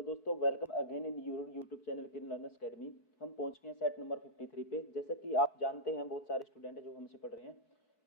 Hello दोस्तों, welcome again in your YouTube channel किन learners academy. हम पहुंच गए हैं सेट नंबर 53 पे। जैसा कि आप जानते हैं, बहुत सारे स्टूडेंट हैं जो हमसे पढ़ रहे हैं।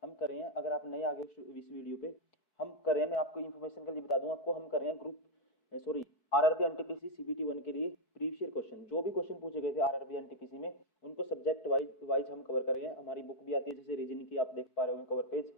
हम कर रहे हैं, अगर आप नए आ गए इस वीडियो पे, हम कर रहे हैं, मैं आपको इन्फॉर्मेशन के लिए बता दूं आपको, हम कर रहे हैं आरआरबी एनटीपीसी सीबीटी 1 के लिए प्रीवियस क्वेश्चन, जो भी क्वेश्चन पूछे गए थे आरआरबी एनटीपीसी में, उनको सब्जेक्ट वाइज हम कवर कर रहे हैं। हमारी बुक भी आती है, जैसे रीजनिंग की आप देख पा रहे हो कवर पेज।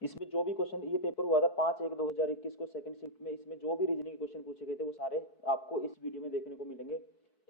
इसमें जो भी क्वेश्चन, ये पेपर हुआ था 5/1/2021 को सेकंड शिफ्ट में, इसमें जो भी रीजनिंग के क्वेश्चन पूछे गए थे वो सारे आपको इस वीडियो में देखने को मिलेंगे।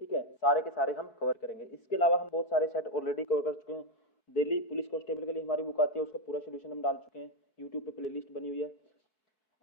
ठीक है, सारे के सारे हम कवर करेंगे। इसके अलावा हम बहुत सारे सेट ऑलरेडी कवर कर चुके हैं। दिल्ली पुलिस कांस्टेबल के लिए हमारी बुक आती है, उसका पूरा सोल्यूशन हम डाल चुके हैं, यूट्यूब पे प्लेलिस्ट बनी हुई है।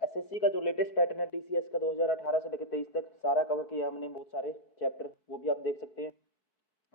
एसएससी का जो लेटेस्ट पैटर्न है टीसीएस का 2018 से लेकर 23 तक सारा कवर किया हमने, बहुत सारे चैप्टर, वो भी आप देख सकते हैं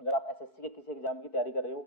अगर आप एसएससी के किसी एग्जाम की तैयारी कर रहे हो।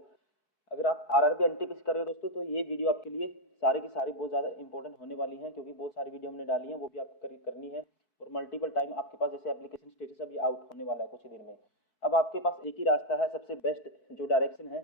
अगर आप आरआरबी एनटीपीसी कर रहे हो दोस्तों, तो ये वीडियो आपके लिए सारे की सारी बहुत ज़्यादा इंपॉर्टेंट होने वाली है, क्योंकि बहुत सारी वीडियो हमने डाली है, वो भी आपको करनी है। और मल्टीपल टाइम आपके पास, जैसे एप्लीकेशन स्टेटस अभी आउट होने वाला है कुछ ही दिन में, अब आपके पास एक ही रास्ता है, सबसे बेस्ट जो डायरेक्शन है,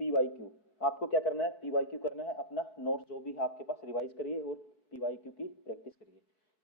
पीवाईक्यू। आपको क्या करना है, पीवाईक्यू करना है, अपना नोट्स जो भी है आपके पास रिवाइज करिए और पीवाईक्यू की प्रैक्टिस करिए।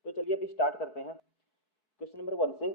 तो चलिए अभी स्टार्ट करते हैं क्वेश्चन नंबर 1 से।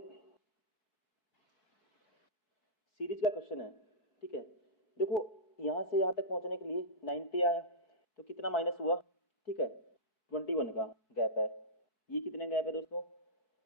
सीरीज का क्वेश्चन है, ठीक है। देखो, यहाँ से यहाँ तक पहुँचने के लिए 90 आया, तो कितना माइनस हुआ, ठीक है, 21 का गैप है। ये कितने गैप है दोस्तों,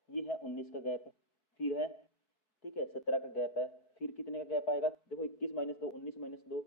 ये है 19 का गैप, फिर है, ठीक है, 17 का गैप है, फिर कितने का गैप आएगा, देखो 21 माइनस 2 19 माइनस 2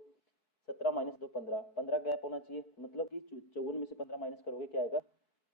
17 माइनस 2 15 15 गैप होना चाहिए, मतलब कि 54 में से 15 माइनस करोगे क्या आएगा,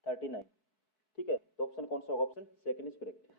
39। ठीक है, तो ऑप्शन कौन सा होगा, ऑप्शन सेकंड इज करेक्ट।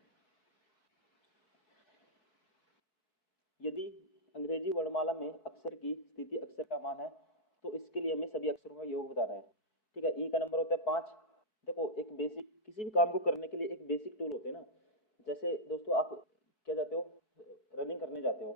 यदि अंग्रेजी वर्णमाला में अक्षर की स्थिति अक्षर का मान है, तो इसके लिए हमें सभी अक्षरों का योग बताना है। ठीक है, ई का नंबर होता है 5। देखो, एक बेसिक, किसी भी काम को करने के लिए एक बेसिक टूल होते हैं ना। जैसे दोस्तों, आप क्या जाते हो, रनिंग करने जाते हो,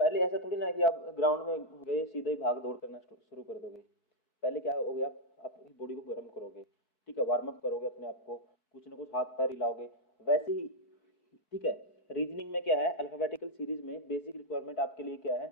पहले ऐसा थोड़ी ना कि आप ग्राउंड में गए सीधा ही भाग दौड़ करना शुरू कर दोगे। पहले क्या हो गया, आप अपनी बॉडी को गर्म करोगे, ठीक है, वार्म अप करोगे अपने आप को, कुछ ना कुछ हाथ पैर हिलाओगे, वैसे ही। ठीक है, रीजनिंग में क्या है, अल्फाबेटिकल सीरीज में बेसिक रिक्वायरमेंट आपके लिए क्या है,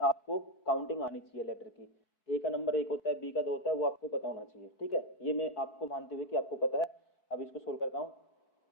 आपको काउंटिंग आनी चाहिए लेटर की। ए का नंबर 1 होता है, बी का 2 होता है, वो आपको पता होना चाहिए। ठीक है, ये मैं आपको मानते हुए कि आपको पता है। अब इसको सोल्व करता हूँ।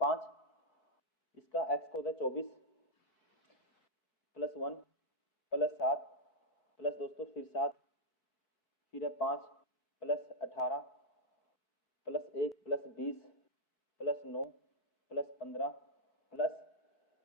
5, इसका एक्स का होता है 24 प्लस 1 प्लस 7 प्लस दोस्तों फिर 7, फिर है 5 plus 18 plus 1 plus 20 plus 9 plus 15 plus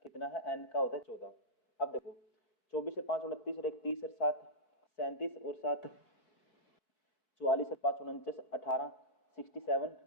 कितना है, एन का होता है 14। अब देखो, 24 और 5 29 और 1 30 और 7 37 और 7 44 और 5 49 18 67,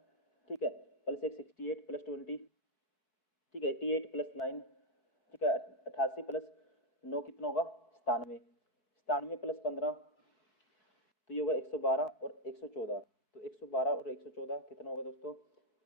ठीक है, प्लस 1 68 प्लस 20, ठीक है, 88 प्लस 9, ठीक है, 88 प्लस 9 कितना होगा, 97, 97 प्लस 15 तो ये होगा 112 और 114। तो 112 और 114 कितना होगा दोस्तों,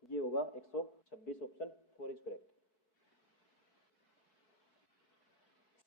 ये होगा 126। Option 4 is correct.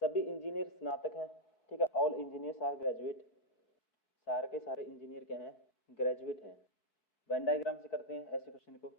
सभी इंजीनियर स्नातक हैं, ठीक है, ऑल इंजीनियर्स आर ग्रेजुएट। सारे के सारे इंजीनियर क्या हैं, ग्रेजुएट हैं। वेन डायग्राम से करते हैं ऐसे क्वेश्चन को।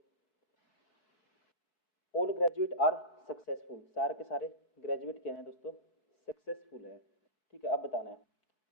ऑल ग्रेजुएट आर सक्सेसफुल, सारे के सारे ग्रेजुएट क्या हैं दोस्तों, सक्सेसफुल है। ठीक है, अब बताना है,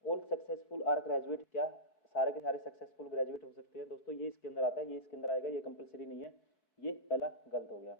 ऑल सक्सेसफुल आर ग्रेजुएट, क्या सारे के सारे सक्सेसफुल ग्रेजुएट हो सकते हैं दोस्तों, ये इसके अंदर आता है, ये इसके अंदर आएगा, ये कंपलसरी नहीं है, ये पहला गलत हो गया।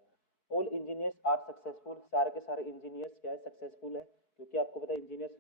ऑल इंजीनियर्स आर सक्सेसफुल, सारे के सारे इंजीनियर्स क्या है, सक्सेसफुल है, क्योंकि आपको पता है इंजीनियर्स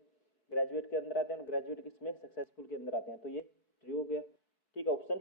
ग्रेजुएट के अंदर आते हैं और ग्रेजुएट किसमें, सक्सेसफुल के अंदर आते हैं, तो ये ट्रू हो गया। ठीक है, ऑप्शन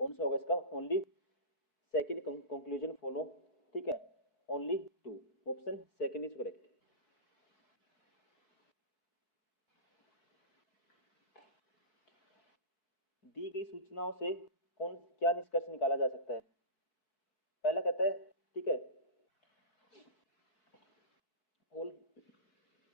कौन सा होगा इसका, ओनली सेकंड कंक्लूजन फॉलो। ठीक है, only 2, option second is correct. दी गई सूचनाओं से कौन क्या निष्कर्ष निकाला जा सकता है। पहला कहता है, ठीक है, ऑल,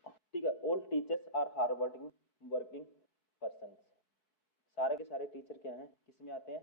ठीक है, all teachers are hard working person, सारे के सारे टीचर क्या हैं, किस में आते हैं,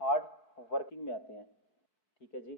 हार्ड वर्किंग में आते हैं। ठीक है जी,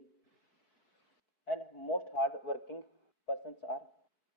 and most hard working person are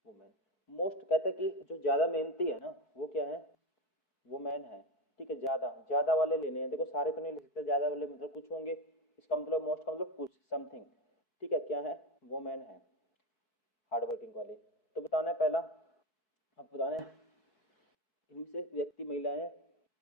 women. Most कहते हैं कि जो ज्यादा मेहनती है ना, वो क्या है, वुमेन है। ठीक है, ज्यादा ज्यादा वाले लेने हैं, देखो सारे तो नहीं ले सकते, ज्यादा वाले मतलब कुछ होंगे, इसका मतलब मोस्ट का मतलब कुछ, समथिंग। ठीक है, क्या है, वुमेन है हार्ड वर्किंग वाले। तो बताना है पहला, अब बताना है इनमें से व्यक्ति महिलाएं हैं,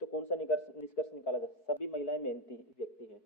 तो कौन सा निष्कर्ष निकाला जाए, सभी महिलाएं मेहनती व्यक्ति हैं।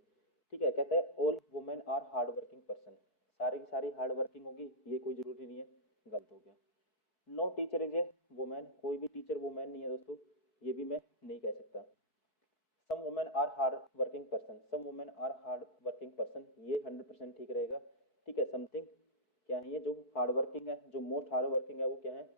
ठीक है, कहता है all women are hard working person, सारी की सारी हार्ड 100% ठीक रहेगा। ठीक है, समथिंग क्या नहीं है, जो हार्ड वर्किंग है, जो मोस्ट हार्ड वर्किंग है वो क्या है,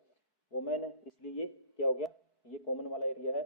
वुमेन है, इसलिए ये क्या हो गया, ये कॉमन वाला एरिया है।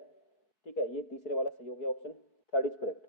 ठीक है, ये तीसरे वाला सही हो गया, ऑप्शन थर्ड इज करेक्ट।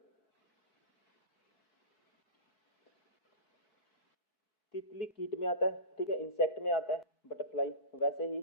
तितली कीट में आता है, ठीक है, इंसेक्ट में आता है, बटरफ्लाई वैसे ही।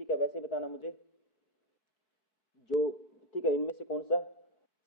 ठीक है, वैसे ही बताना मुझे जो, ठीक है, इनमें से कौन सा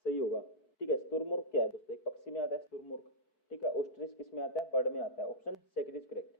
सही होगा। ठीक है, स्तुरमुर्ग क्या है दोस्तों, एक पक्षी में आता है स्तुरमुर्ग। ठीक है, ऑस्ट्रिच किस में आता है, बर्ड में आता है, ऑप्शन सेकंड इज करेक्ट।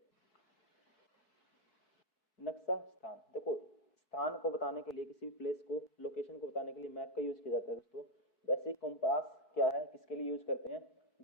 नक्शा स्थान, देखो स्थान को बताने के लिए, किसी भी प्लेस को, लोकेशन को बताने के लिए मैप का यूज किया जाता है दोस्तों। वैसे ही कंपास क्या है, किसके लिए यूज करते हैं,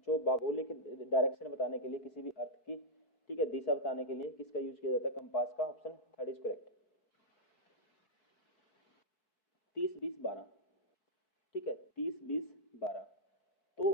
जो भौगोलिक डायरेक्शन बताने के लिए, किसी भी अर्थ की, ठीक है, दिशा बताने के लिए किसका यूज किया जाता है, कंपास का, ऑप्शन थर्ड इज करेक्ट। 30 20 12, ठीक है, 30 20 12, तो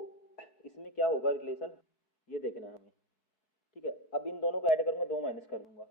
इसमें क्या होगा रिलेशन, ये देखना है हमें। ठीक है, अब इन दोनों को ऐड करूंगा, 2 माइनस कर दूंगा।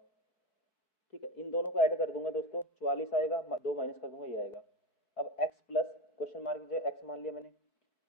ठीक है, इन दोनों को ऐड कर दूंगा दोस्तों, 44 आएगा, 2 माइनस कर दूंगा, ये आएगा। अब x प्लस क्वेश्चन मार्क जो x मान लिया मैंने,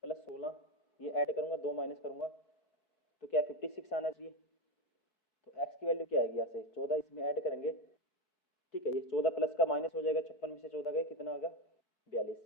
प्लस 16, ये ऐड करूंगा, 2 माइनस करूंगा, तो क्या 56 आना चाहिए। तो x की वैल्यू क्या आएगी, यहाँ से 14 इसमें ऐड करेंगे। ठीक है, ये 14 प्लस का माइनस हो जाएगा, 56 में से 14 गए, कितना होगा 42,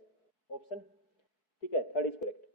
ऑप्शन, ठीक है, थर्ड इज करेक्ट।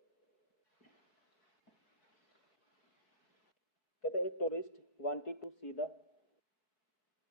कहते हैं tourist wanted to see the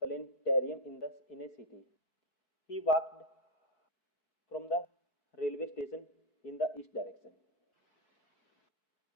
planetarium in a city, he walked from the railway station in the east direction.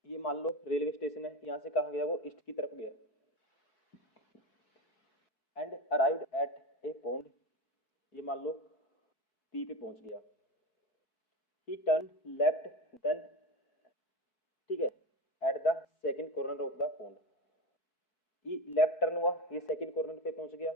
ये मान लो रेलवे स्टेशन है, यहाँ से कहा गया, वो ईस्ट की तरफ गया, and arrived at A pond, ये मान लो पी पे पहुंच गया। ही टर्न लेफ्ट देन, ठीक है, at the second corner of the pond, ये लेफ्ट टर्न हुआ, ये सेकंड कॉर्नर पे पहुंच गया।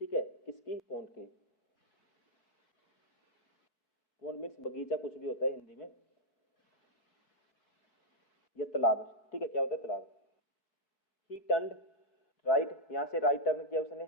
ठीक है, किसकी, पॉन्ड की। पॉन्ड मीन्स बगीचा, कुछ भी होता है हिंदी में, ये तालाब। ठीक है, क्या होता है, तालाब। ही टर्न राइट, यहाँ से राइट टर्न किया उसने।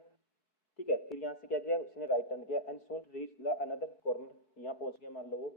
ठीक है, फिर यहाँ से क्या किया उसने, राइट टर्न किया, and soon reach the another corner, यहाँ पहुंच गया मान लो वो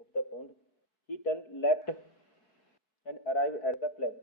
of the pond. He turn left and arrive at the plane,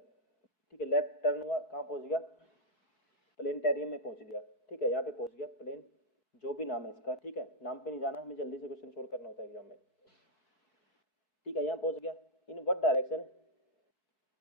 ठीक है, लेफ्ट टर्न हुआ, कहाँ पहुंच गया, प्लेनेटेरियम में पहुंच गया। ठीक है, यहाँ पे पहुंच गया, प्लेन जो भी नाम है इसका, ठीक है, नाम पे नहीं जाना, हमें जल्दी से क्वेश्चन सोल्व करना होता है एग्जाम में। ठीक है, यहाँ पहुंच गया। In what direction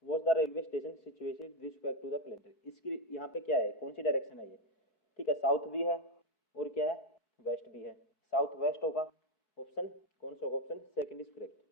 was the railway station situated respect to the planetary, इसकी यहाँ पे क्या है, कौन सी डायरेक्शन है ये। ठीक है, साउथ भी है और क्या है, वेस्ट भी है, साउथ वेस्ट होगा, ऑप्शन कौन सा होगा, option second is correct.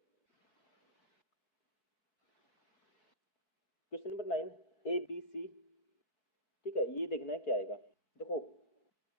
Question number 9, A B C, ठीक है, ये देखना है क्या आएगा। देखो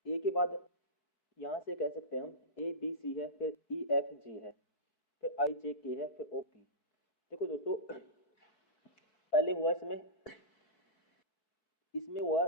ए के बाद यहाँ से कह सकते हैं हम, ए बी सी है, फिर ई एफ जी है, फिर आई जे के है, फिर ओ पी। देखो दोस्तों, पहले हुआ इसमें, इसमें हुआ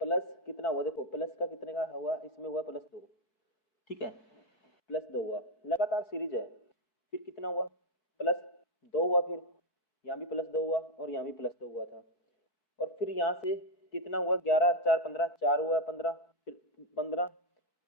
प्लस कितना हुआ, देखो प्लस का कितने का हुआ, इसमें हुआ +2। ठीक है, +2 हुआ, लगातार सीरीज है। फिर कितना हुआ, +2 हुआ, फिर यहाँ भी +2 हुआ, और यहाँ भी +2 हुआ था। और फिर यहाँ से कितना हुआ, 11 और 4 15, 4 हुआ 15, फिर 15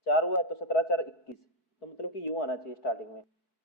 4 हुआ, तो 17 4 21, तो मतलब कि यूं आना चाहिए स्टार्टिंग में।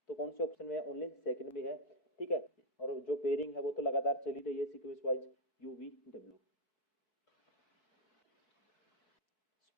तो कौन से ऑप्शन में है, ओनली सेकंड में है। ठीक है, और जो पेयरिंग है वो तो लगातार चली रही है sequence wise, you V W.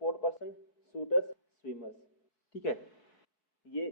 Sport person, shooters, swimmers. ठीक है, ये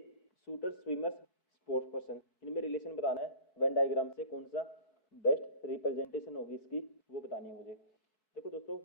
शूटर्स, स्विमर्स, स्पोर्ट्स पर्सन, इनमें रिलेशन बताना है। वेन डायग्राम से कौन सा बेस्ट रिप्रेजेंटेशन होगी इसकी, वो बतानी है मुझे। देखो दोस्तों,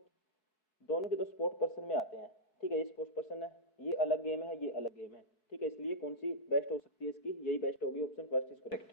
दोनों के दो स्पोर्ट पर्सन में आते हैं। ठीक है, ये स्पोर्ट्स पर्सन है, ये अलग गेम है, ये अलग गेम है। ठीक है, इसलिए कौन सी बेस्ट हो सकती है इसकी, यही बेस्ट होगी, ऑप्शन फर्स्ट इज करेक्ट।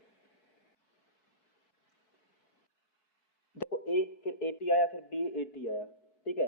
देखो ए, फिर एटी आया, फिर बी एटी आया। ठीक है,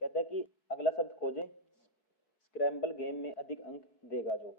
कहता है कि अगला शब्द खोजें, स्क्रैम्बल गेम में अधिक अंक देगा जो,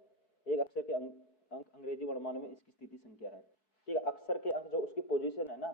एक अक्षर के अंक अंग्रेजी वर्णमाला में इसकी स्थिति संख्या है। ठीक है, अक्षर के अंक जो उसकी पोजीशन है ना,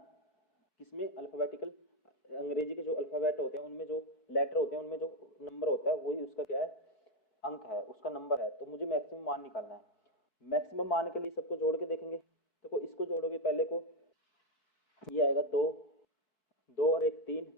किसमें, अल्फाबेटिकल, अंग्रेजी के जो अल्फाबेट होते हैं उनमें जो लेटर होते हैं, उनमें जो नंबर होता है वही उसका क्या है, अंक है, उसका नंबर है। तो मुझे मैक्सिमम मान निकालना है। मैक्सिमम मान के लिए सबको जोड़ के देखेंगे। देखो इसको जोड़ोगे पहले को, ये आएगा 2, 2 और 1 3,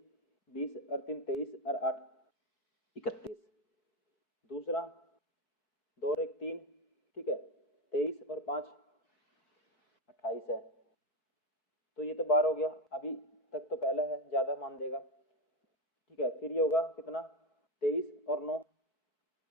20 और 3 23 और 8 31। दूसरा 2 और 1 3, ठीक है, 23 और 5 28 है। तो ये तो 12 हो गया। अभी तक तो पहला है, ज़्यादा मान देगा। ठीक है, फिर ये होगा कितना 23 और 9,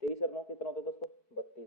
23 और 9 कितना होता है दोस्तों 32।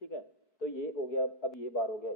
ठीक है, तो ये हो गया। अब ये बार हो गया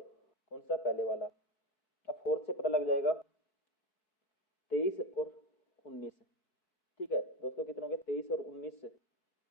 कौन सा पहले वाला। अब फोर्थ से पता लग जाएगा 23 और 19। ठीक है दोस्तों, कितना हो गया 23 और 19,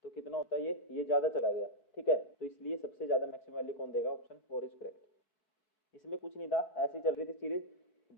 तो कितना होता है ये ज़्यादा चला गया। ठीक है, तो इसलिए सबसे ज़्यादा मैक्सिमम वैल्यू कौन देगा, ऑप्शन 4 इज करेक्ट। इसमें कुछ नहीं था, ऐसे ही चल रही थी सीरीज,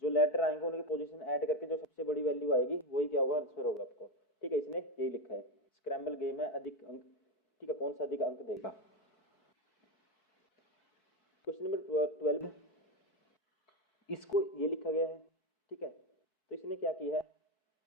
जो लेटर आएंगे उनकी पोजीशन ऐड करके जो सबसे बड़ी वैल्यू आएगी वही क्या होगा, आंसर होगा आपको। ठीक है, इसने यही लिखा है, स्क्रैम्बल गेम है, अधिक अंक। ठीक है, कौन सा अधिक अंक देगा। क्वेश्चन नंबर 12, इसको ये लिखा गया है। ठीक है, तो इसने क्या किया है,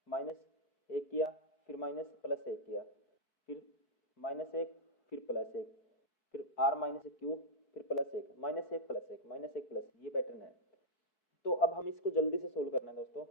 -1 किया, फिर माइनस प्लस 1 किया, फिर -1, फिर +1, फिर r -1 क्यूब, फिर +1, -1 +1 -1 प्लस, ये पैटर्न है। तो अब हम इसको जल्दी से सोल्व करना है दोस्तों।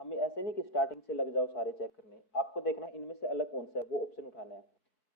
हमें ऐसे नहीं कि स्टार्टिंग से लग जाओ सारे चेक करने, आपको देखना है इनमें से अलग कौन सा है, वो ऑप्शन उठाना है।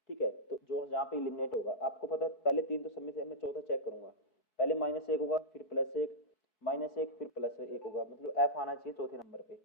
ठीक है, तो जो जहाँ पे इलिमिनेट होगा, आपको पता है पहले 3 तो सब में से मैं चौथा चेक करूंगा। पहले -1 होगा, फिर +1, -1, फिर +1 होगा, मतलब f आना चाहिए चौथे नंबर पे।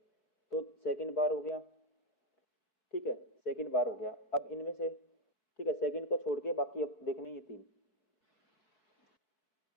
तो सेकंड बार हो गया। ठीक है, सेकंड बार हो गया। अब इनमें से, ठीक है, सेकंड को छोड़ के बाकी अब देखने ये 3।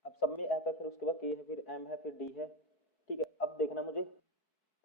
अब सब में f है, फिर उसके बाद k है, फिर m है, फिर d है। ठीक है, अब देखना मुझे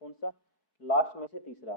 कौन सा लास्ट में से तीसरा।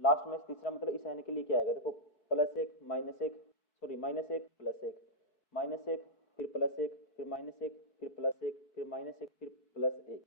लास्ट में से तीसरा मतलब इस एन के लिए क्या आएगा, देखो +1 -1, सॉरी -1 +1, -1 फिर +1, फिर -1, फिर +1, फिर -1, फिर +1।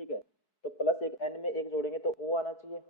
ठीक है, तो +1 एन में 1 जोड़ेंगे तो ओ आना चाहिए।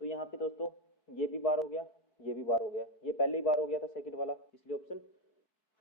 तो यहाँ पे दोस्तों ये भी बार हो गया, ये भी बार हो गया, ये पहले ही बार हो गया था सेकंड वाला, इसलिए option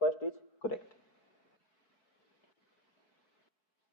first is correct.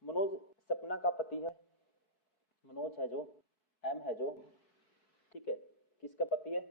Manoj सपना का पति है। मनोज है जो, एम है जो, ठीक है, किसका पति है,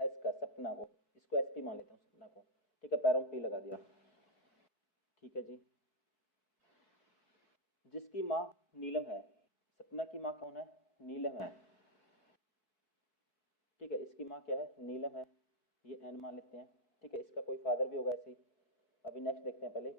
एस का, सपना को, इसको एस पी मान लेता हूँ सपना को। ठीक है, पैरों में पी लगा दिया। ठीक है जी, जिसकी माँ नीलम है, सपना की माँ कौन है, नीलम है। ठीक है, इसकी माँ क्या है, नीलम है, ये एन मान लेते हैं। ठीक है, इसका कोई फादर भी होगा ऐसे ही। अभी नेक्स्ट देखते हैं। पहले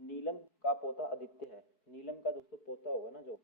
नीलम का पोता आदित्य है। नीलम का दोस्तों पोता होगा ना जो,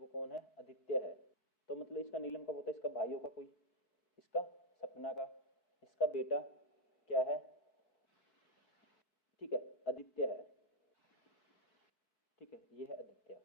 वो कौन है, आदित्य है। तो मतलब इसका नीलम का पोता, इसका भाई होगा कोई, इसका सपना का, इसका बेटा क्या है, ठीक है, आदित्य है। ठीक है, ये है आदित्य।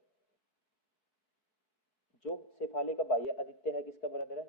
जो शेफाली का भाई है, आदित्य है किसका ब्रदर है,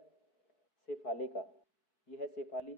शेफाली का, ये है शेफाली।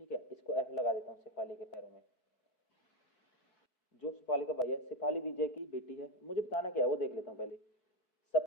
ठीक है, इसको एफ लगा देता हूँ शेफाली के पैरों में। जो शेफाली का भाई है, शेफाली विजय की बेटी है। मुझे बताना क्या है वो देख लेता हूँ पहले। सप,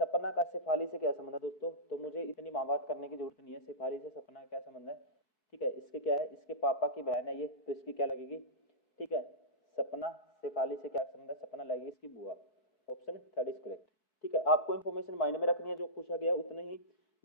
सपना का शेफाली से क्या संबंध है दोस्तों, तो मुझे इतनी महाभारत करने की जरूरत नहीं है। शेफाली से सपना का क्या संबंध है। ठीक है, इसके क्या है, इसके पापा की बहन है ये, तो इसकी क्या लगेगी। ठीक है, सपना शेफाली से क्या संबंध है, सपना लगेगी इसकी बुआ। Option third is correct. ठीक है, आपको इन्फॉर्मेशन माइंड में रखनी है, जो पूछा गया उतना ही।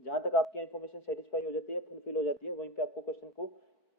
जहां तक आपकी इन्फॉर्मेशन सेटिस्फाई हो जाती है, फुलफिल हो जाती है, वहीं पे आपको क्वेश्चन को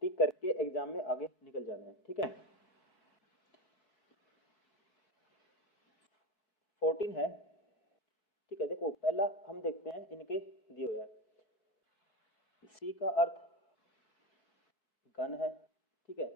टिक करके एग्जाम में आगे निकल जाना है। ठीक है, 14 है। ठीक है, देखो पहला हम देखते हैं इनके दिए हुए। सी का अर्थ घन है। ठीक है,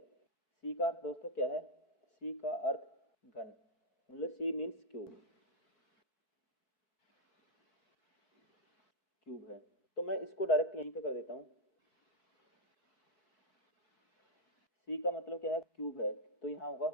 सी का अर्थ दोस्तों क्या है, सी का अर्थ घन, मतलब सी मीन्स क्यूब, क्यूब है। तो मैं इसको डायरेक्ट यहीं पे कर देता हूँ। सी का मतलब क्या है, क्यूब है, तो यहाँ होगा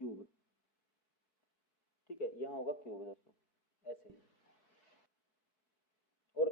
क्यूब। ठीक है, यहाँ होगा क्यूब दोस्तों, ऐसे। और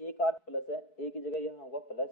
ए का अर्थ प्लस है, ए की जगह यहाँ होगा प्लस।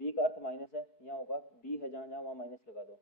बी का अर्थ माइनस है, यहाँ होगा, बी है जहाँ जहाँ वहाँ माइनस लगा दो,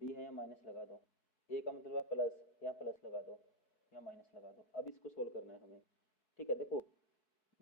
बी है यहाँ माइनस लगा दो। ए का मतलब है प्लस, यहाँ प्लस लगा दो, यहाँ माइनस लगा दो। अब इसको सोल्व करना है हमें। ठीक है, देखो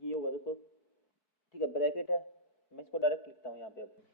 ये होगा दोस्तों। ठीक है, ब्रैकेट है, मैं इसको डायरेक्ट लिखता हूँ यहाँ पे। अब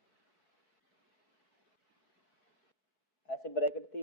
ऐसे ब्रैकेट थी,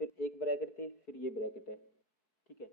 फिर एक ब्रैकेट थी, फिर ये ब्रैकेट है। ठीक है,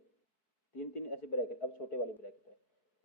तीन तीन ऐसे ब्रैकेट, अब छोटे वाली ब्रैकेट है।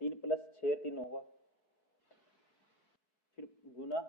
3 + 6 3 होगा, फिर गुना,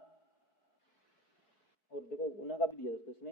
और देखो गुना का भी दिया दोस्तों इसने,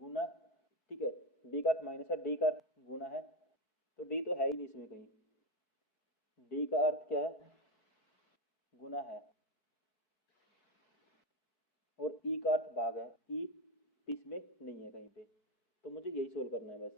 गुना। ठीक है, डी का अर्थ माइनस है, डी का अर्थ गुना है, तो डी तो है ही नहीं इसमें कहीं। डी का अर्थ क्या है, गुना है। और ई का अर्थ भाग है, ई इसमें नहीं है कहीं पे। तो मुझे यही सोल्व करना है बस।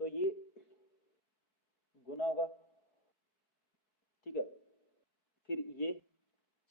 तो ये गुना होगा, ठीक है। फिर ये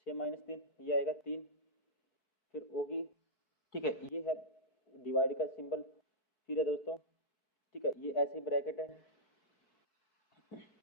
6 माइनस 3 ये आएगा 3, फिर होगी, ठीक है। ये है डिवाइड का सिंबल, फिर है दोस्तों, ठीक है, ये ऐसे ब्रैकेट है,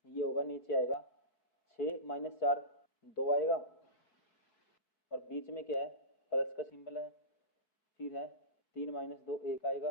ये होगा नीचे आएगा 6 माइनस 4 2 आएगा, और बीच में क्या है प्लस का सिंबल है, फिर है 3 माइनस 2 1 आएगा,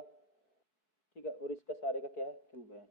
ठीक है, और इसका सारे का क्या है क्यूब है।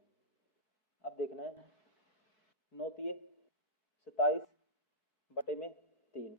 अब देखना है 9 तिये 27 बटे में 3,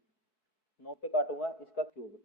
9 पे काटूंगा इसका क्यूब,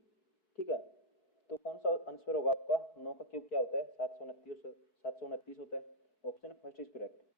ठीक है। तो कौन सा आंसर होगा आपका, 9 का क्यूब क्या होता है 729 होता है। Option first is correct.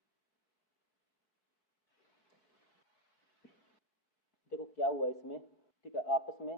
देखो क्या हुआ इसमें, ठीक है, आपस में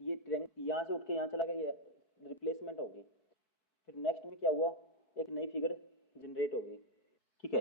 ये ट्रेन यहाँ से उठ के यहाँ चला गया, ये रिप्लेसमेंट होगी। फिर नेक्स्ट में क्या हुआ, एक नई फिगर जनरेट होगी, ठीक है।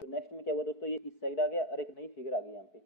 तो नेक्स्ट में क्या हुआ दोस्तों, ये इस साइड आ गया और एक नई फिगर आ गई यहाँ पे।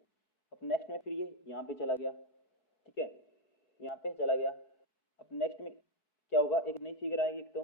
अब नेक्स्ट में फिर ये यहाँ पे चला गया, ठीक है, यहाँ पे चला गया। अब नेक्स्ट में क्या होगा, एक नई फिगर आएगी एक तो,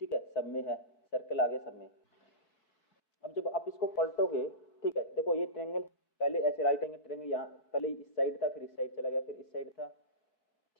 ठीक है, सब में है, सर्कल आ गया सब में। अब जब आप इसको पलटोगे, ठीक है, देखो ये ट्रायंगल पहले ऐसे राइट एंगल ट्रायंगल यहाँ पहले इस साइड था, फिर इस साइड चला गया, फिर इस साइड था,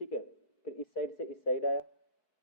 ठीक है, फिर इस साइड से इस साइड आया,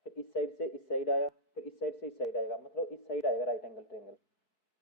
फिर इस साइड से इस साइड आया, फिर इस साइड से इस साइड आएगा, मतलब इस साइड आएगा राइट एंगल ट्रायंगल,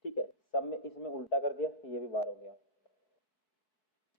ठीक है। सब में इसमें उल्टा कर दिया, ये भी बार हो गया।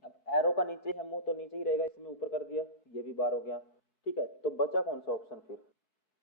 अब एरो का नीचे है मुंह तो नीचे ही रहेगा, इसमें ऊपर कर दिया, ये भी बार हो गया, ठीक है। तो बचा कौन सा ऑप्शन, फिर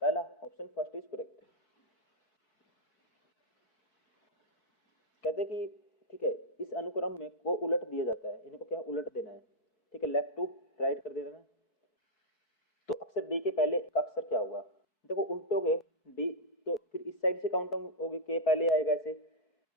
पहला ऑप्शन फर्स्ट इज करेक्ट। कहते कि ठीक है, इस अनुक्रम में को उलट दिया जाता है, इनको क्या उलट देना है, ठीक है, लेफ्ट टू राइट कर देना है। तो अक्षर डी के पहले का अक्षर क्या होगा, देखो उल्टोगे डी, तो फिर इस साइड से काउंट होगे, के पहले आएगा ऐसे,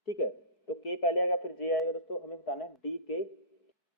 ठीक है, तो के पहले आएगा फिर जे आएगा। दोस्तों हमें बताना है डी के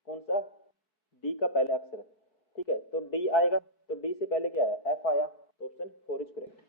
कौन सा, डी का पहले अक्षर, ठीक है, तो डी आएगा, तो डी से पहले क्या आया एफ आया, तो ऑप्शन फोर इज करेक्ट।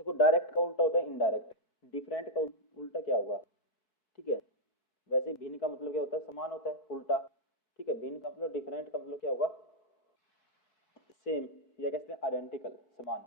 देखो डायरेक्ट का उल्टा होता है इनडायरेक्ट, डिफरेंट का उल्टा क्या होगा, ठीक है, वैसे भिन्न का मतलब क्या होता है समान होता है उल्टा, ठीक है, भिन्न का मतलब डिफरेंट का मतलब क्या होगा सेम, या कहते हैं आइडेंटिकल समान।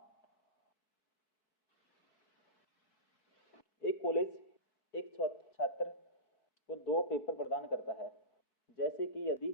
एक कॉलेज एक छात्र को दो पेपर प्रदान करता है, जैसे कि यदि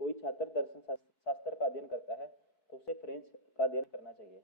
कोई छात्र दर्शन शास्त्र का अध्ययन करता है तो उसे फ्रेंच का अध्ययन करना चाहिए,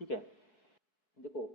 ठीक है। देखो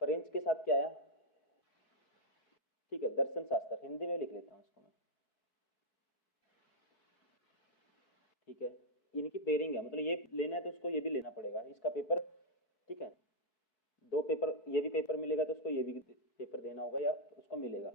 फ्रेंच के साथ क्या आया, ठीक है, दर्शन शास्त्र, हिंदी में लिख लेता हूँ इसको मैं, ठीक है। इनकी पेयरिंग है, मतलब ये लेना है तो उसको ये भी लेना पड़ेगा इसका पेपर, ठीक है, दो पेपर, ये भी पेपर मिलेगा तो उसको ये भी पेपर देना होगा या उसको मिलेगा।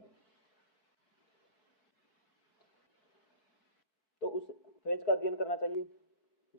तो उस फ्रेंच का अध्ययन करना चाहिए।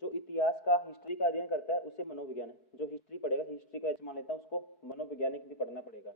जो इतिहास का हिस्ट्री का अध्ययन करता है उसे मनोविज्ञान, जो हिस्ट्री पढ़ेगा, हिस्ट्री का एच मान लेता हूँ, उसको मनोवैज्ञानिक भी पढ़ना पड़ेगा,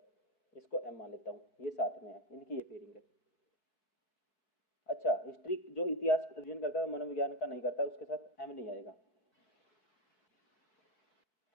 इसको एम मान लेता हूँ, ये साथ में है, इनकी ये पेयरिंग है। अच्छा हिस्ट्री जो इतिहास अध्ययन करता है मनोविज्ञान का नहीं करता, उसके साथ एम नहीं आएगा।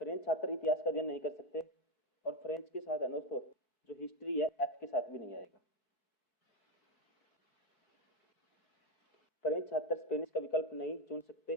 फ्रेंच छात्र इतिहास का अध्ययन नहीं कर सकते, और फ्रेंच के साथ है दोस्तों जो हिस्ट्री है एफ के साथ भी नहीं आएगा। फ्रेंच छात्र स्पेनिश का विकल्प नहीं चुन सकते,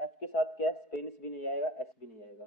एफ के साथ क्या स्पेनिश भी नहीं आएगा, एस भी नहीं आएगा।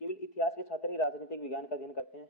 केवल इतिहास के छात्र ही राजनीतिक विज्ञान का अध्ययन करते हैं,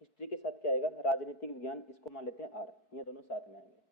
हिस्ट्री के साथ क्या आएगा राजनीतिक विज्ञान, इसको मान लेते हैं आर, ये दोनों साथ में आएंगे।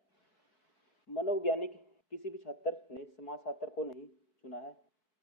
मनोवैज्ञानिक किसी भी छात्र ने समाजशास्त्र को नहीं चुना है,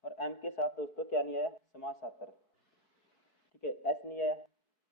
और एम के साथ दोस्तों क्या नहीं आया समाजशास्त्र, ठीक है, एस नहीं आया,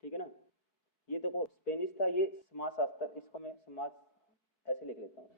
ठीक है ना। ये देखो स्पेनिश था, ये समाजशास्त्र, इसको मैं समाज ऐसे लिख लेता हूँ,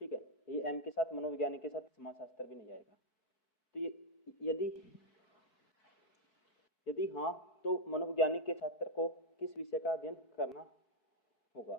ठीक है। ये एम के साथ मनोवैज्ञानिक के साथ समाजशास्त्र भी नहीं आएगा। तो ये यदि यदि हाँ तो मनोवैज्ञानिक के छात्र को किस विषय का अध्ययन करना होगा।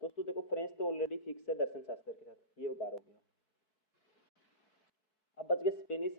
दोस्तों देखो फ्रेंच तो ऑलरेडी फिक्स है दर्शन शास्त्र के साथ, ये बार हो गया। अब बच गया स्पेनिश,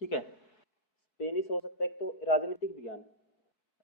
ठीक है, स्पेनिश हो सकता है तो राजनीतिक विज्ञान,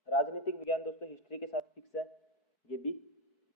राजनीतिक विज्ञान दोस्तों हिस्ट्री के साथ फिक्स है, ये भी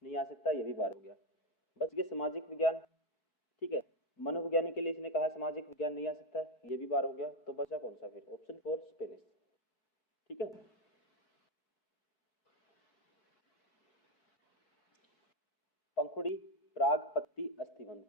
नहीं आ सकता, ये भी बार हो गया। बच गया सामाजिक विज्ञान, ठीक है, मनोविज्ञानी के लिए इसने कहा सामाजिक विज्ञान नहीं आ सकता है, ये भी बार हो गया। तो बचा कौन सा फिर, ऑप्शन फोर स्पेनिश, ठीक है। पंखुड़ी पराग पत्ती अस्थिबंध,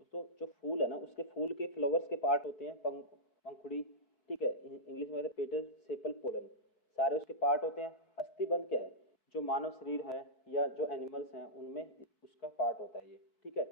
दोस्तों जो फूल है ना उसके फूल के फ्लावर्स के पार्ट होते हैं पंखुड़ी, ठीक है, इंग्लिश में पेटल सेपल पोलन, सारे उसके पार्ट होते हैं। अस्थिबंध क्या है, जो मानव शरीर है या जो एनिमल्स हैं उनमें उसका पार्ट होता है ये, ठीक है।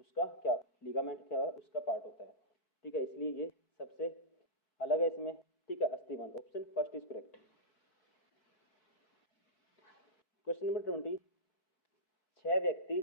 उसका क्या लिगामेंट क्या है, उसका पार्ट होता है, ठीक है। इसलिए ये सबसे अलग है इसमें, ठीक है। अस्थिबंध, option first is correct. Question number 20। छह व्यक्ति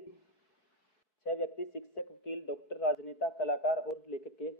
शिक्षक, वकील, डॉक्टर, राजनेता, कलाकार और लेखक के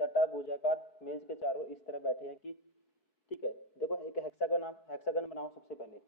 सटा भुजाकार मेज के चारों इस तरह बैठे हैं कि, ठीक है। देखो एक हेक्सागन बनाओ सबसे पहले।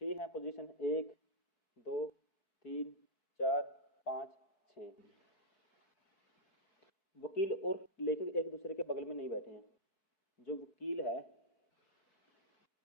6 है पोजीशन, 1 2 3 4 5 6। वकील और लेखक एक दूसरे के बगल में नहीं बैठे हैं। जो वकील है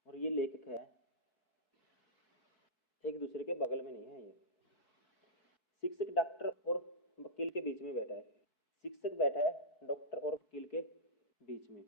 और ये लेखक है एक दूसरे के बगल में नहीं है ये। शिक्षक डॉक्टर और वकील के बीच में बैठा है। शिक्षक बैठा है डॉक्टर और वकील के बीच में,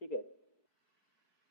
ठीक है।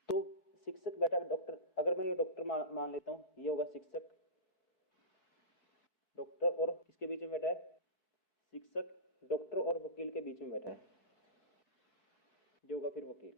तो शिक्षक बैठा है डॉक्टर, अगर मैं ये डॉक्टर मान लेता हूँ, ये होगा शिक्षक, डॉक्टर और किसके बीच में बैठा है, शिक्षक डॉक्टर और वकील के बीच में बैठा है, जो होगा फिर वकील,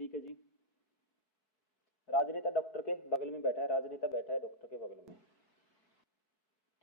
ठीक है जी। राजनेता डॉक्टर के बगल में बैठा है, राजनेता बैठा है डॉक्टर के बगल में,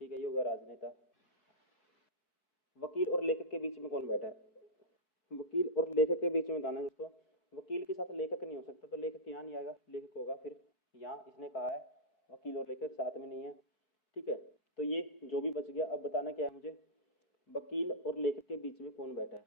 ठीक है, ये होगा राजनेता। वकील और लेखक के बीच में कौन बैठा है, वकील और लेखक के बीच में बताना है दोस्तों। वकील के साथ लेखक नहीं हो सकता, तो लेखक यहाँ नहीं आएगा, लेखक होगा फिर यहाँ। इसने कहा है वकील और लेखक साथ में नहीं है, ठीक है। तो ये जो भी बच गया, अब बताना क्या है मुझे, वकील और लेखक के बीच में कौन बैठा है।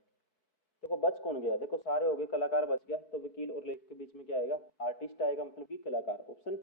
देखो बच कौन गया, देखो सारे हो गए, कलाकार बच गया, तो वकील और लेखक के बीच में क्या आएगा, आर्टिस्ट आएगा, मतलब कि कलाकार। Option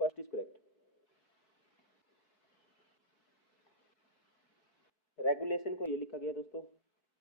first is correct. Regulation को ये लिखा गया दोस्तों,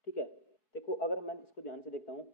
ठीक है। देखो अगर मैं इसको ध्यान से देखता हूँ,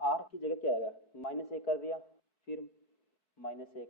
आर की जगह क्या आएगा, -1 कर दिया, फिर -1,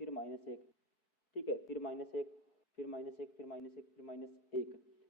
फिर -1, ठीक है, फिर -1, फिर -1, फिर -1, फिर -1,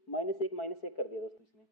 -1 कर दिया दोस्तों इसने,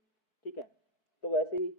ठीक है। तो वैसे ही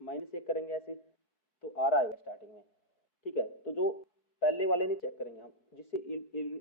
-1 करेंगे ऐसे, तो आर आएगा स्टार्टिंग में, ठीक है। तो जो पहले वाले नहीं चेक करेंगे हम, जिससे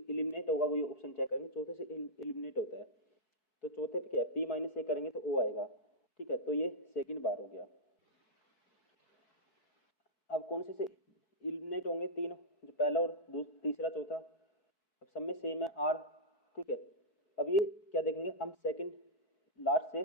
इलिमिनेट होगा वो ये ऑप्शन चेक करेंगे, चौथे से इलिमिनेट होता है, तो चौथे पे क्या है, P-1 करेंगे तो O आएगा, ठीक है। तो ये सेकंड बार हो गया। अब कौन से इलिमिनेट होंगे, तीन, जो पहला और तीसरा चौथा, अब सब में सेम है आर, ठीक है। अब ये क्या देखेंगे हम, सेकंड लास्ट से,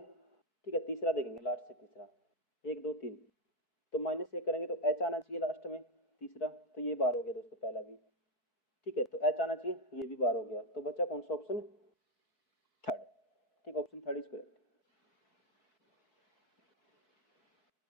ठीक है, तीसरा देखेंगे लास्ट से तीसरा, 1 2 3, तो -1 करेंगे तो एच आना चाहिए लास्ट में तीसरा, तो ये बार हो गया दोस्तों पहला भी, ठीक है। तो एच आना चाहिए, ये भी बार हो गया, तो बचा कौन सा ऑप्शन, थर्ड, ठीक, option third is correct.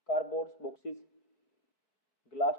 Cardboard boxes, glass,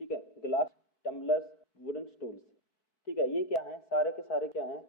ठीक है, ग्लास टम्बलर्स, वुडन स्टूल्स, ठीक है। ये क्या है, सारे के सारे क्या हैं,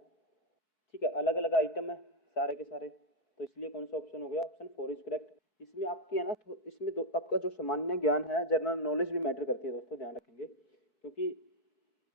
ठीक है, अलग अलग आइटम है सारे के सारे, तो इसलिए कौन सा ऑप्शन हो गया, ऑप्शन 4 इज करेक्ट। इसमें आपकी है ना, इसमें आपका जो सामान्य ज्ञान है, जनरल नॉलेज भी मैटर करती है दोस्तों, ध्यान रखेंगे, क्योंकि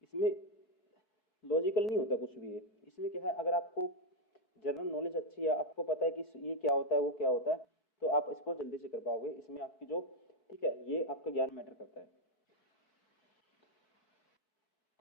इसमें लॉजिकल नहीं होता कुछ भी है। इसमें क्या है, अगर आपको जनरल नॉलेज अच्छी है, आपको पता है कि ये क्या होता है वो क्या होता है, तो आप इसको जल्दी से कर पाओगे। इसमें आपकी जो, ठीक है, ये आपका ज्ञान मैटर करता है।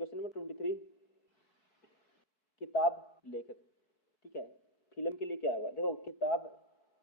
Question number 23। किताब लेखक, ठीक है। फिल्म के लिए क्या होगा, देखो किताब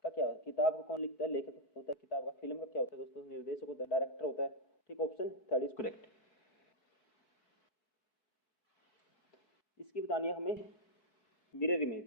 का क्या होगा, किताब को कौन लिखता है, लेखक होता है किताब का। फिल्म का क्या होता है दोस्तों, निर्देशक होता है, डायरेक्टर होता है, ठीक, ऑप्शन थर्ड इज करेक्ट। इसकी बतानी है हमें मिरर इमेज।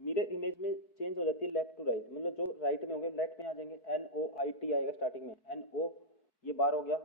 मिरर इमेज में चेंज हो जाती है लेफ्ट टू राइट, मतलब जो राइट में होंगे लेफ्ट में आ जाएंगे, NOIT आएगा स्टार्टिंग में, NO, ये बार हो गया,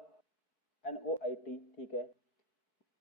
NOIT, ठीक है,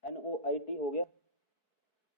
NOIT हो गया।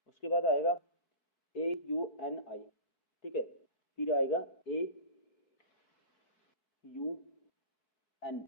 उसके बाद आएगा AUNI, ठीक है, फिर आएगा AUN,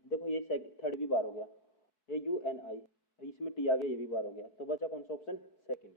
देखो ये थर्ड भी बार हो गया, AUNI, इसमें T आ गया, ये भी बार हो गया, तो बचा कौन सा ऑप्शन, सेकंड,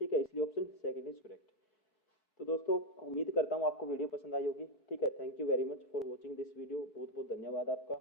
ठीक है, इसलिए ऑप्शन सेकंड इज करेक्ट। तो दोस्तों उम्मीद करता हूँ आपको वीडियो पसंद आई होगी, ठीक है। Thank you very much for watching this video, बहुत बहुत धन्यवाद आपका,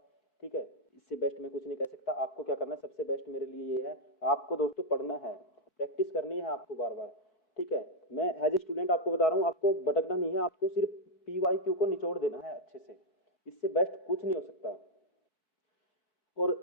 ठीक है। इससे बेस्ट मैं कुछ नहीं कह सकता, आपको क्या करना है, सबसे बेस्ट मेरे लिए ये है, आपको दोस्तों पढ़ना है, प्रैक्टिस करनी है आपको बार बार, ठीक है। मैं एज ए स्टूडेंट आपको बता रहा हूँ, आपको भटकना नहीं है, आपको सिर्फ PYQ को निचोड़ देना है अच्छे से, इससे बेस्ट कुछ नहीं हो सकता। और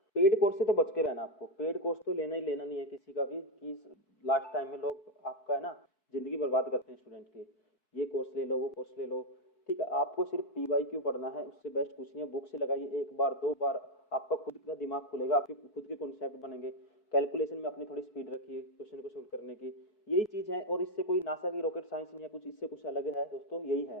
पेड कोर्स से तो बच के रहना, आपको पेड कोर्स तो लेना ही लेना नहीं है किसी का भी, कि लास्ट टाइम में लोग आपका है ना जिंदगी बर्बाद करते हैं स्टूडेंट की, ये कोर्स ले लो वो कोर्स ले लो, ठीक है, आपको सिर्फ PYQ पढ़ना है, उससे बेस्ट कुछ नहीं है। बुक से लगाइए, एक बार दो बार, आपका खुद का दिमाग खुलेगा, आपके खुद के कॉन्सेप्ट बनेंगे। कैलकुलेशन में अपनी थोड़ी स्पीड रखिए क्वेश्चन को सोल्व करने की, यही चीज़ है। और इससे कोई नासा की रॉकेट साइंस नहीं है कुछ, इससे कुछ अलग है दोस्तों, यही है।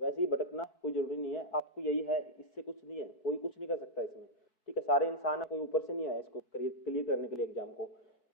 वैसे ही भटकना कोई जरूरी नहीं है, आपको यही है, इससे कुछ नहीं है, कोई कुछ नहीं कर सकता इसमें। ठीक है, सारे इंसान है, कोई ऊपर से नहीं आया इसको क्लियर करने के लिए एग्जाम को।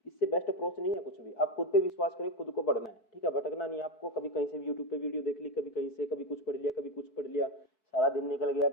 इससे बेस्ट अप्रोच नहीं है कुछ भी। आप खुद पे विश्वास करिए, खुद को पढ़ना है, ठीक है, भटकना नहीं है आपको। कभी कहीं से भी यूट्यूब पे वीडियो देख ली, कभी कहीं से, कभी कुछ पढ़ लिया, कभी कुछ पढ़ लिया, सारा दिन निकल गया,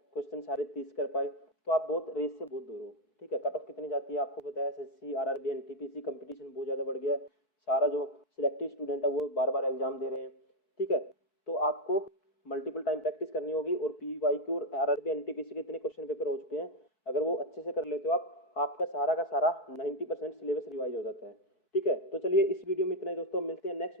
क्वेश्चन सारे 30 कर पाए, तो आप बहुत रेस से बहुत दूर हो। ठीक है, कट ऑफ कितनी जाती है आपको पता है, SSC RRB NTPC कंपटीशन बहुत ज़्यादा बढ़ गया है। सारा जो सिलेक्टिव स्टूडेंट है वो बार बार एग्जाम दे रहे हैं। ठीक है, तो आपको मल्टीपल टाइम प्रैक्टिस करनी होगी। और PYQ और RRB NTPC के इतने क्वेश्चन पेपर हो चुके हैं, अगर वो अच्छे से कर लेते हो आप, आपका सारा का सारा 90% सिलेबस रिवाइज हो जाता है। ठीक है, तो चलिए इस वीडियो में इतना ही दोस्तों, मिलते हैं नेक्स्ट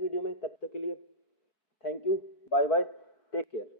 वीडियो में, तब तक के लिए thank you, bye bye, take care.